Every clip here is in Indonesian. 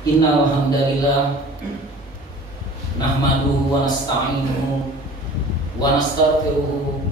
Innal hamdalillah nahmaduhu wa nasta'inuhu wa nastaghfiruhu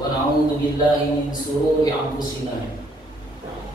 wa na'udzu billahi min shururi anfusina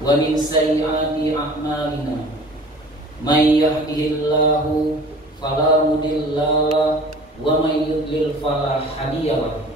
wa min sayyiati a'malina. May yahdihillahu fala mudilla lahu wa may yudlil fala hadiya lahu.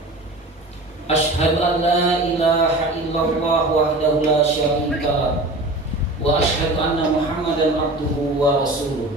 Asyhadu an la ilaha illallah wahdahu la syarika lahu wa asyhadu anna Muhammadan abduhu wa rasuluh.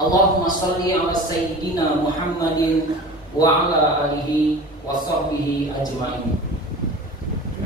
Allahumma salli ala sayyidina Muhammadin wa ala alihi wa sahbihi ajma'in.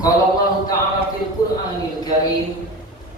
Qala Allah ta'ala fil Qur'anil Karim,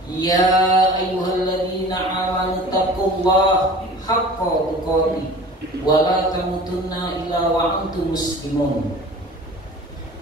ya ayyuhalladzina amanu taqullaha haqqa tuqatih wa la tamutunna illa wa antum muslimun.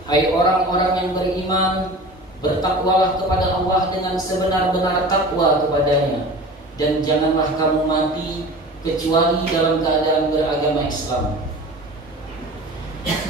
Hai orang-orang yang beriman, bertakwalah kepada Allah dengan sebenar-benar takwa kepadanya, dan janganlah kamu mati kecuali dalam keadaan beragama Islam.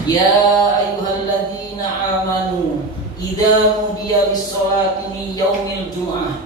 Ya ayyuhalladzina amanu idza nudiya lis-sholati min yaumil jumu'ah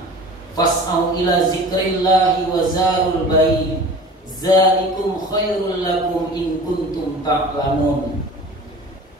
fas'au ila dzikrillahi wa zarul bai' dzalikum khairul lakum in kuntum ta'lamun.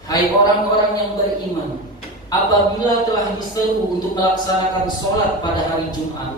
Hai orang-orang yang beriman, apabila telah diseru untuk melaksanakan sholat pada hari Jumat,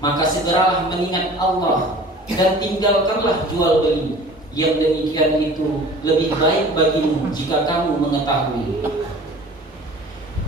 maka segeralah mengingat Allah dan tinggalkanlah jual beli. Yang demikian itu lebih baik bagimu jika kamu mengetahui.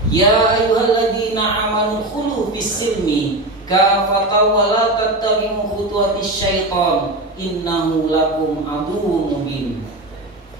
Ya ayyuhalladzina amanu khulu fis-silmi kafatan wa la tattabi'u khutuwatis syaitan innahu lakum aduwwun mubin.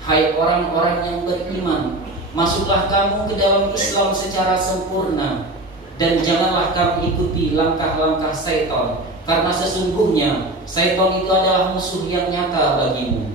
Hai orang-orang yang beriman, masuklah kamu ke dalam Islam secara sempurna, dan janganlah kamu ikuti langkah-langkah syaitan, karena sesungguhnya syaitan itu adalah musuh yang nyata bagimu.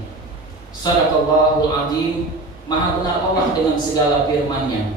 Shadaqallahul azim. Maha benar Allah dengan segala firman-Nya.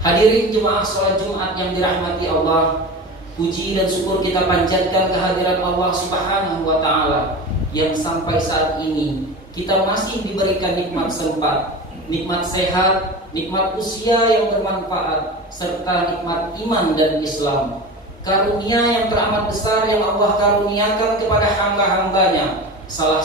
Hadirin jemaah sholat Jumat yang dirahmati Allah, puji dan syukur kita panjatkan kehadiran Allah Subhanahu wa ta'ala yang sampai saat ini kita masih diberikan nikmat sempat, nikmat sehat, nikmat usia yang bermanfaat, serta nikmat iman dan Islam. Karunia yang teramat besar yang Allah karuniakan kepada hamba-hambanya. Salah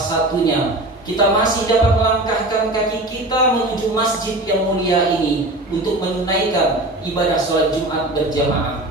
satunya, kita masih dapat melangkahkan kaki kita menuju masjid yang mulia ini untuk menunaikan ibadah sholat Jumat berjamaah.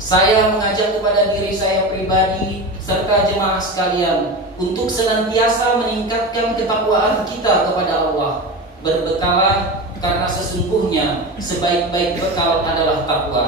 Saya mengajak kepada diri saya pribadi serta jemaah sekalian untuk senantiasa meningkatkan ketakwaan kita kepada Allah. Berbekalah, karena sesungguhnya sebaik-baik bekal adalah takwa.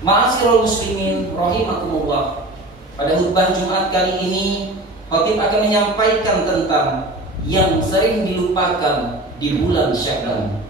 Ma'asyiral muslimin rahimakumullah. Pada khutbah Jumat kali ini, khatib akan menyampaikan tentang yang sering dilupakan di bulan Sya'ban.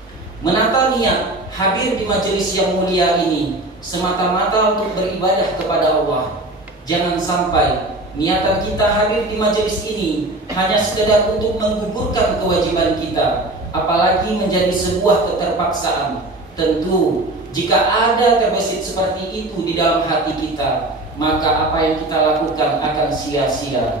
Menata niat hadir di majelis yang mulia ini semata-mata untuk beribadah kepada Allah. Jangan sampai niatan kita hadir di majelis ini hanya sekedar untuk menggugurkan kewajiban kita, apalagi menjadi sebuah keterpaksaan. Tentu, jika ada terbesit seperti itu di dalam hati kita, maka apa yang kita lakukan akan sia-sia,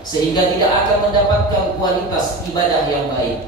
sehingga tidak akan mendapatkan kualitas ibadah yang baik.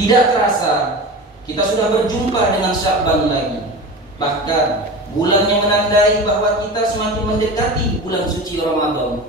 Tidak terasa, kita sudah berjumpa dengan Sya'ban lagi. Bahkan bulan yang menandai bahwa kita semakin mendekati bulan suci Ramadan.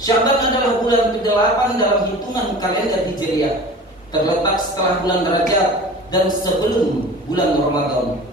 Sya'ban adalah bulan ke-8 dalam hitungan kalender Hijriah, terletak setelah bulan Rajab dan sebelum bulan Ramadan.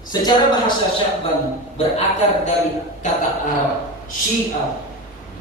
Secara bahasa, Sya'ban berakar dari kata Arab Syi'ab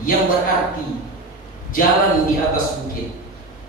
yang berarti jalan di atas bukit.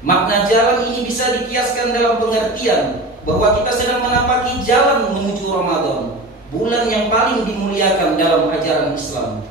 Makna jalan ini bisa dikiaskan dalam pengertian bahwa kita sedang menapaki jalan menuju Ramadan, bulan yang paling dimuliakan dalam ajaran Islam.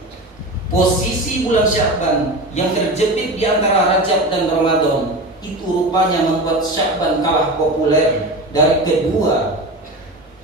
Posisi bulan Sya'ban yang terjepit di antara Rajab dan Ramadan itu rupanya membuat Sya'ban kalah populer dari kedua.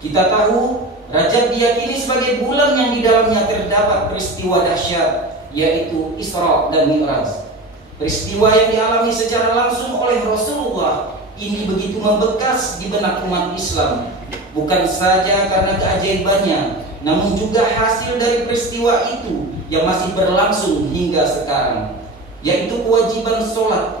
Kita tahu Rajab diyakini sebagai bulan yang di dalamnya terdapat peristiwa dahsyat, yaitu Isra dan Mi'raj. Peristiwa yang dialami secara langsung oleh Rasulullah ini begitu membekas di benak umat Islam, bukan saja karena keajaibannya, namun juga hasil dari peristiwa itu yang masih berlangsung hingga sekarang, yaitu kewajiban sholat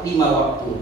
5 waktu.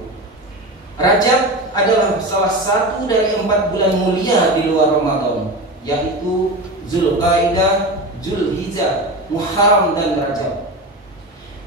Rajab adalah salah satu dari 4 bulan mulia di luar Ramadan, yaitu Zulqaidah, Zulhijjah, Muharram dan Rajab.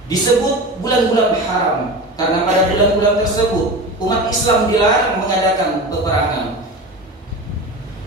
Disebut bulan-bulan haram karena pada bulan-bulan tersebut umat Islam dilarang mengadakan peperangan.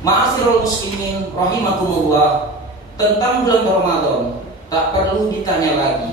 Ma'asyiral muslimin rahimakumullah, tentang bulan Ramadan tak perlu ditanya lagi.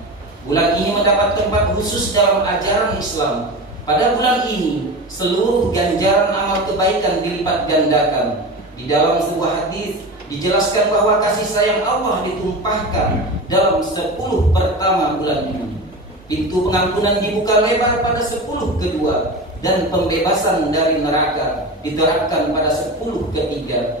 Bulan ini mendapat tempat khusus dalam ajaran Islam. Pada bulan ini seluruh ganjaran amal kebaikan dilipat gandakan. Di dalam sebuah hadis dijelaskan bahwa kasih sayang Allah ditumpahkan dalam 10 pertama bulan ini. Pintu pengampunan dibuka lebar pada 10 kedua, dan pembebasan dari neraka diterapkan pada 10 ketiga.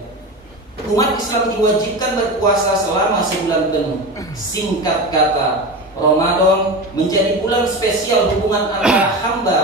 Umat Islam diwajibkan berpuasa selama sebulan penuh. Singkat kata, Ramadan menjadi bulan spesial hubungan antara hamba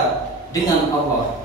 dengan Allah.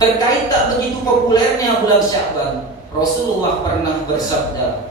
Terkait tak begitu populernya bulan Sya'ban, Rasulullah pernah bersabda,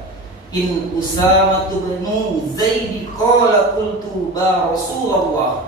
"In Usama bin Zaid qala qultu ba Rasulullah,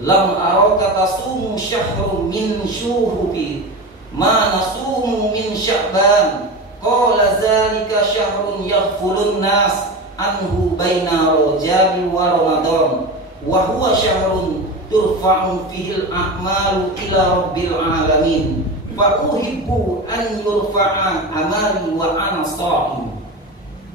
lam araka tasumu syahrun min syuhubi ma nasumu min Sya'ban." Qala zalika syahrun yaghfulun nas anhu baina Rajab wa Ramadan wa huwa syahrun turfa'u fihi al-a'malu ila rabbil alamin fa uhibbu an yurfa'a amali wa ana sha'im.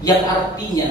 Yang artinya,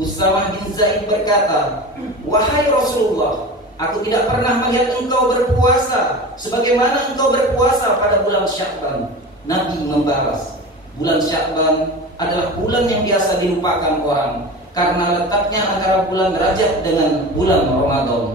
Usamah bin Zaid berkata, "Wahai Rasulullah, aku tidak pernah melihat engkau berpuasa sebagaimana engkau berpuasa pada bulan Sya'ban." Nabi membalas, bulan Sya'ban adalah bulan yang biasa dilupakan orang karena letaknya antara bulan Rajab dengan bulan Ramadan.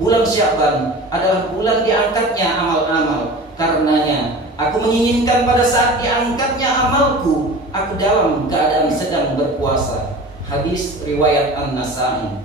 Bulan Sya'ban adalah bulan diangkatnya amal-amal. Karenanya aku menginginkan pada saat diangkatnya amalku, aku dalam keadaan sedang berpuasa. Hadis riwayat An-Nasa'i.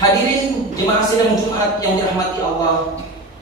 Hadirin jemaah sidang Jumat yang dirahmati Allah,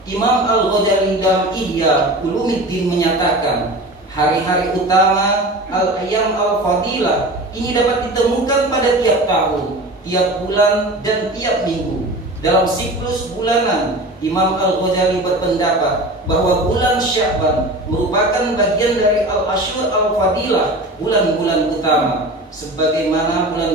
Imam Al-Ghazali dalam Ihya Ulumuddin menyatakan, hari-hari utama al-ayyam al-fadilah ini dapat ditemukan pada tiap tahun, tiap bulan dan tiap minggu. Dalam siklus bulanan, Imam Al-Ghazali berpendapat bahwa bulan Sya'ban merupakan bagian dari al-ashur al-fadilah, bulan-bulan utama, sebagaimana bulan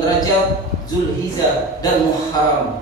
Rajab, Zulhijjah dan Muharram.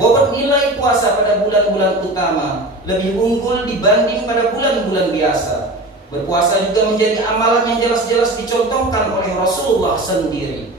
Bobot nilai puasa pada bulan-bulan utama lebih unggul dibanding pada bulan-bulan biasa. Berpuasa juga menjadi amalan yang jelas-jelas dicontohkan oleh Rasulullah sendiri.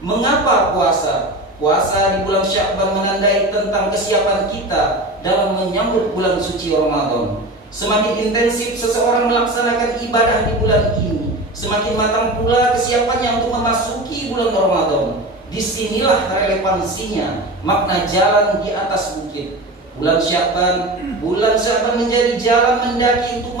Mengapa puasa? Puasa di bulan Sya'ban menandai tentang kesiapan kita dalam menyambut bulan suci Ramadan. Semakin intensif seseorang melaksanakan ibadah di bulan ini, semakin matang pula kesiapannya untuk memasuki bulan Ramadan. Disinilah relevansinya makna jalan di atas bukit. Bulan Sya'ban menjadi jalan mendaki untuk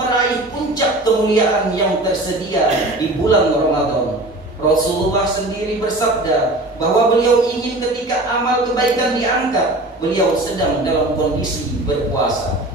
meraih puncak kemuliaan yang tersedia di bulan Ramadan. Rasulullah sendiri bersabda bahwa beliau ingin ketika amal kebaikan diangkat, beliau sedang dalam kondisi berpuasa.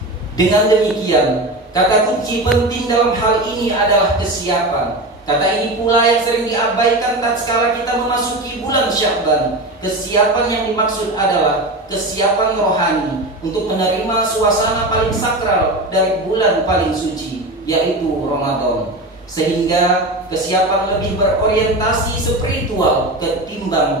Dengan demikian, kata kunci penting dalam hal ini adalah kesiapan. Kata ini pula yang sering diabaikan tatkala kita memasuki bulan Sya'ban. Kesiapan yang dimaksud adalah kesiapan rohani untuk menerima suasana paling sakral dari bulan paling suci, yaitu Ramadan. Sehingga kesiapan lebih berorientasi spiritual ketimbang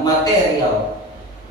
material.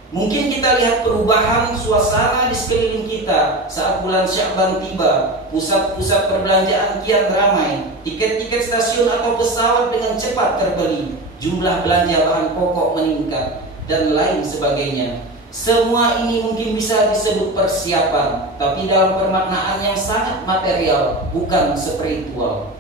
Mungkin kita lihat perubahan suasana di sekeliling kita saat bulan Sya'ban tiba. Pusat-pusat perbelanjaan kian ramai, tiket-tiket stasiun atau pesawat dengan cepat terbeli, jumlah belanja bahan pokok meningkat, dan lain sebagainya. Semua ini mungkin bisa disebut persiapan, tapi dalam permaknaan yang sangat material, bukan spiritual.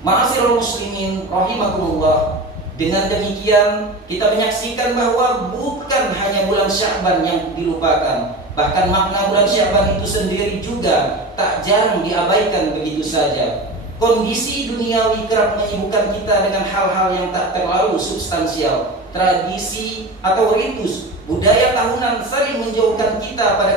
Ma'asyiral muslimin rahimakumullah, dengan demikian kita menyaksikan bahwa bukan hanya bulan Sya'ban yang dilupakan, bahkan makna bulan Sya'ban itu sendiri juga tak jarang diabaikan begitu saja. Kondisi duniawi kerap menyibukkan kita dengan hal-hal yang tak terlalu substansial. Tradisi atau ritus budaya tahunan sering menjauhkan kita pada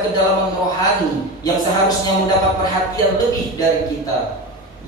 kedalaman rohani yang seharusnya mendapat perhatian lebih dari kita.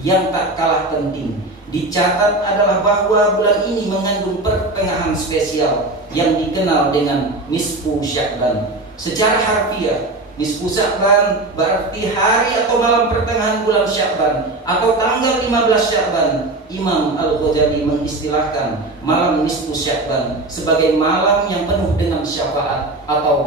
Yang tak kalah penting dicatat adalah bahwa bulan ini mengandung pertengahan spesial yang dikenal dengan nisfu Sya'ban. Secara harfiah, Nisfu Sya'ban berarti hari atau malam pertengahan bulan Sya'ban atau tanggal 15 Sya'ban. Imam Al-Ghazali mengistilahkan malam nisfu Sya'ban sebagai malam yang penuh dengan syafaat atau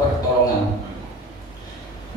pertolongan.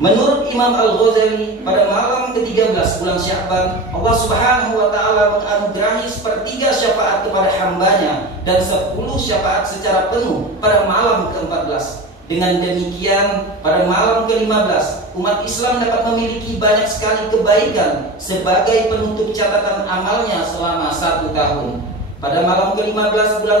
Menurut Imam Al-Ghazali, pada malam ke-13 bulan Sya'ban, Allah Subhanahu wa Ta'ala menganugerahi sepertiga syafaat kepada hambanya dan 10 syafaat secara penuh pada malam ke-14. Dengan demikian, pada malam ke-15, umat Islam dapat memiliki banyak sekali kebaikan sebagai penutup catatan amalnya selama 1 tahun. Pada malam ke-15 bulan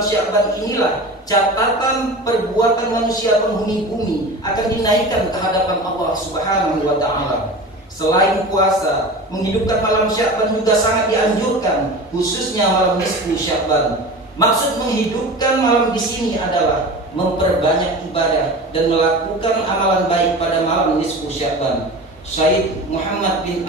Sya'ban inilah catatan perbuatan manusia penghuni bumi akan dinaikkan ke hadapan Allah Subhanahu wa Ta'ala. Selain puasa, menghidupkan malam Sya'ban juga sangat dianjurkan, khususnya malam nisfu Sya'ban. Maksud menghidupkan malam di sini adalah memperbanyak ibadah dan melakukan amalan baik pada malam nisfu Sya'ban. Syekh Muhammad bin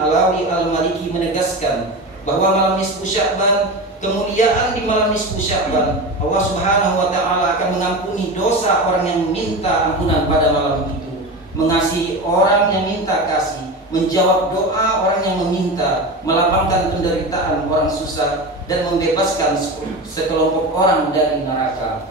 Alawi Al-Maliki menegaskan bahwa malam nisfu Sya'ban, kemuliaan di malam nisfu Sya'ban, Allah Subhanahu wa Ta'ala akan mengampuni dosa orang yang minta ampunan pada malam itu, mengasihi orang yang minta kasih, menjawab doa orang yang meminta, melapangkan penderitaan orang susah, dan membebaskan sekelompok orang dari neraka.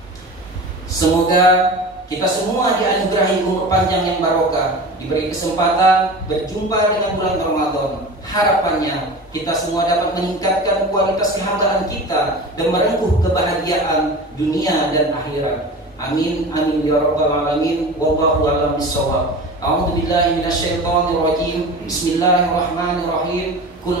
Semoga kita semua dianugerahi umur panjang yang barokah, diberi kesempatan berjumpa dengan bulan Ramadan. Harapannya kita semua dapat meningkatkan kualitas kehambaan kita dan merengkuh kebahagiaan dunia dan akhirat. Amin amin ya rabbal alamin. Wallahu a'lam bishawab. A'udzu billahi minasyaitonir rajim. Bismillahirrahmanirrahim. Qul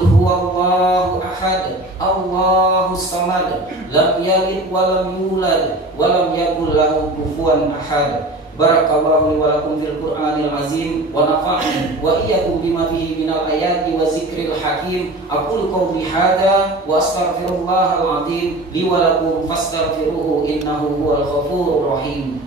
huwallahu ahad, Allahus samad, lam yalid wa lam yulad wa lam yakul lahu kufuwan ahad. Barakallahu li wa lakum fil Qur'anil azim wa nafa'ani wa iyyakum bima fihi minal ayati wa zikril hakim. Aqulu qawli hadza wa astaghfirullahal azim li wa lakum fastaghfiruhu innahu huwal ghafurur rahim.